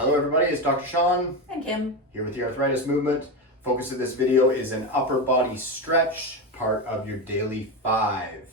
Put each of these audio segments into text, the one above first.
Hello everybody, it's Dr. Sean And Kim. here with the Arthritis Movement. Focus of this video is an upper body stretch, part of your daily 5.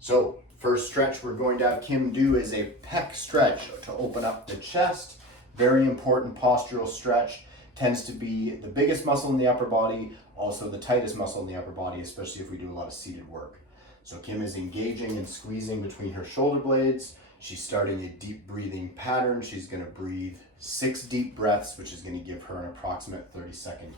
So first stretch we're going to have Kim do is a pec stretch to open up the chest. Very important postural stretch. Tends to be the biggest muscle in the upper body, also the tightest muscle in the upper body, especially if we do a lot of seated work. So Kim is engaging and squeezing between her shoulder blades. She's starting a deep breathing pattern. She's going to breathe 6 deep breaths, which is going to give her an approximate 30-second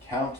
count.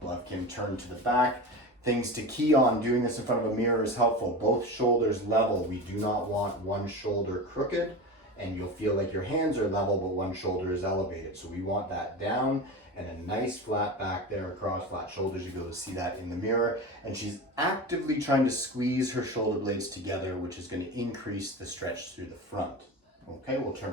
We'll have Kim turn to the back. Things to key on doing this in front of a mirror is helpful. Both shoulders level. We do not want one shoulder crooked, and you'll feel like your hands are level, but one shoulder is elevated. So we want that down and a nice flat back there across flat shoulders. You'll be able to see that in the mirror. And she's actively trying to squeeze her shoulder blades together, which is going to increase the stretch through the front. Okay, we'll turn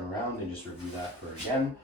around and just review that for again.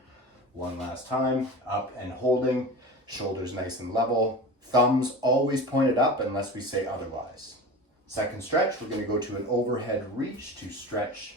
One last time, up and holding, shoulders nice and level. Thumbs always pointed up unless we say otherwise. Second stretch, we're going to go to an overhead reach to stretch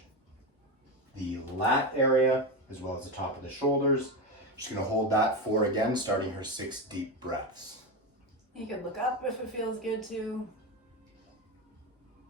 the lat area as well as the top of the shoulders. She's going to hold that for, again, starting her 6 deep breaths. You can look up if it feels good to.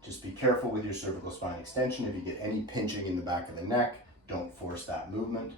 Just be careful with your cervical spine extension. If you get any pinching in the back of the neck, don't force that movement.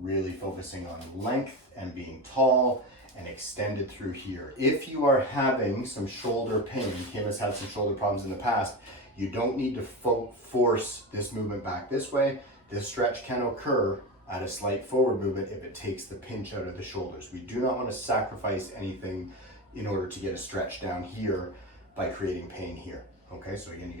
Really focusing on length and being tall and extended through here. If you are having some shoulder pain, Kim has had some shoulder problems in the past, you don't need to force this movement back this way. This stretch can occur at a slight forward movement if it takes the pinch out of the shoulders. We do not want to sacrifice anything in order to get a stretch down here by creating pain here. Okay, so again, you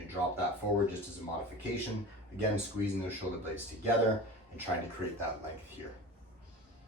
can drop that forward just as a modification. Again, squeezing those shoulder blades together and trying to create that length here.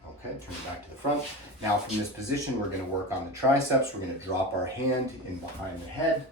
Okay, turn it back to the front. Now from this position, we're going to work on the triceps. We're going to drop our hand in behind the head.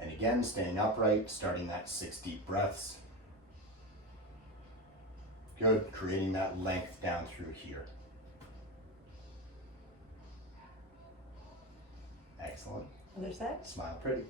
And again, staying upright, starting that 6 deep breaths. Good, creating that length down through here. Excellent. Other side. Smile pretty.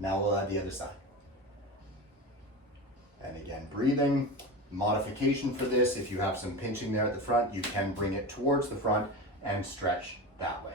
Now we'll add the other side. And again, breathing. Modification for this, if you have some pinching there at the front, you can bring it towards the front and stretch that way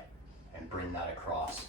and bring that across.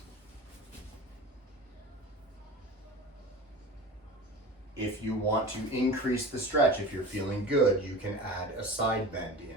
If you want to increase the stretch, if you're feeling good, you can add a side bend in,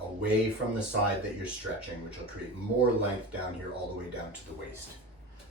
away from the side that you're stretching, which will create more length down here all the way down to the waist.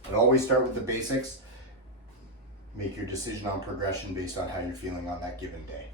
But always start with the basics. Make your decision on progression based on how you're feeling on that given day.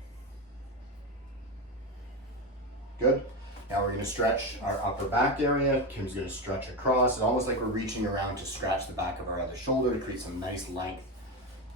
Good. Now we're going to stretch our upper back area. Kim's going to stretch across. It's almost like we're reaching around to scratch the back of our other shoulder to create some nice length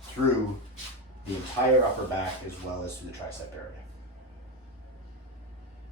through the entire upper back as well as through the tricep area.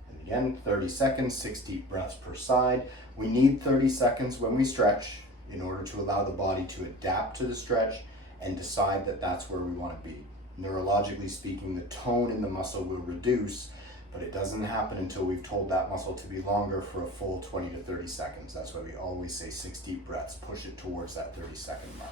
And again, 30 seconds, 6 deep breaths per side. We need 30 seconds when we stretch in order to allow the body to adapt to the stretch and decide that that's where we want to be. Neurologically speaking, the tone in the muscle will reduce, but it doesn't happen until we've told that muscle to be longer for a full 20 to 30 seconds. That's why we always say 6 deep breaths. Push it towards that 30-second mark.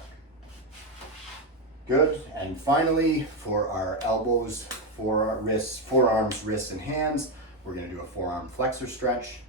Good. And finally, for our elbows, for our wrists, forearms, wrists, and hands, we're going to do a forearm flexor stretch.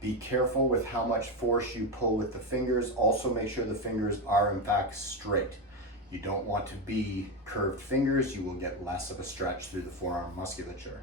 Be careful with how much force you pull with the fingers. Also make sure the fingers are in fact straight. You don't want to be curved fingers. You will get less of a stretch through the forearm musculature.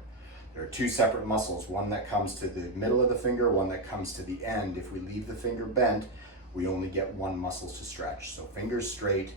There are 2 separate muscles, one that comes to the middle of the finger, one that comes to the end. If we leave the finger bent, we only get one muscle to stretch. So fingers straight,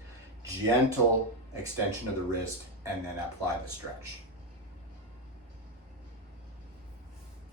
gentle extension of the wrist, and then apply the stretch.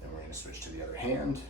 Then we're going to switch to the other hand.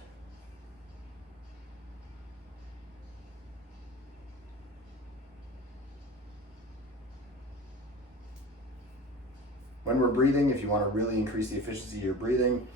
When we're breathing, if you want to really increase the efficiency of your breathing,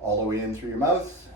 all the way in through your mouth,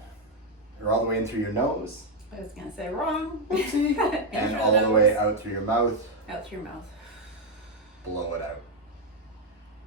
or all the way in through your nose. I was going to say wrong. And all the way out through your mouth. Out through your mouth. Blow it out.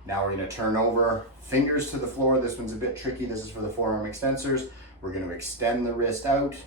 Now we're going to turn over, fingers to the floor. This one's a bit tricky. This is for the forearm extensors. We're going to extend the wrist out,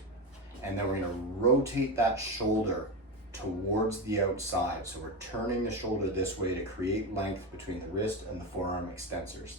and then we're going to rotate that shoulder towards the outside. So we're turning the shoulder this way to create length between the wrist and the forearm extensors.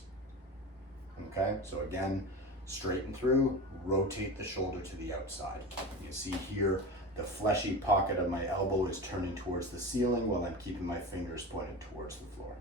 Okay, so again, straighten through, rotate the shoulder to the outside. You can see here, the fleshy pocket of my elbow is turning towards the ceiling while I'm keeping my fingers pointed towards the floor.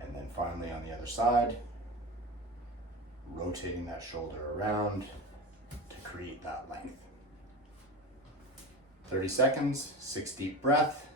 And then finally on the other side, rotating that shoulder around to create that length. 30 seconds, 6 deep breath.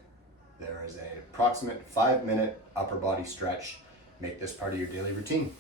There is an approximate 5-minute upper body stretch. Make this part of your daily routine.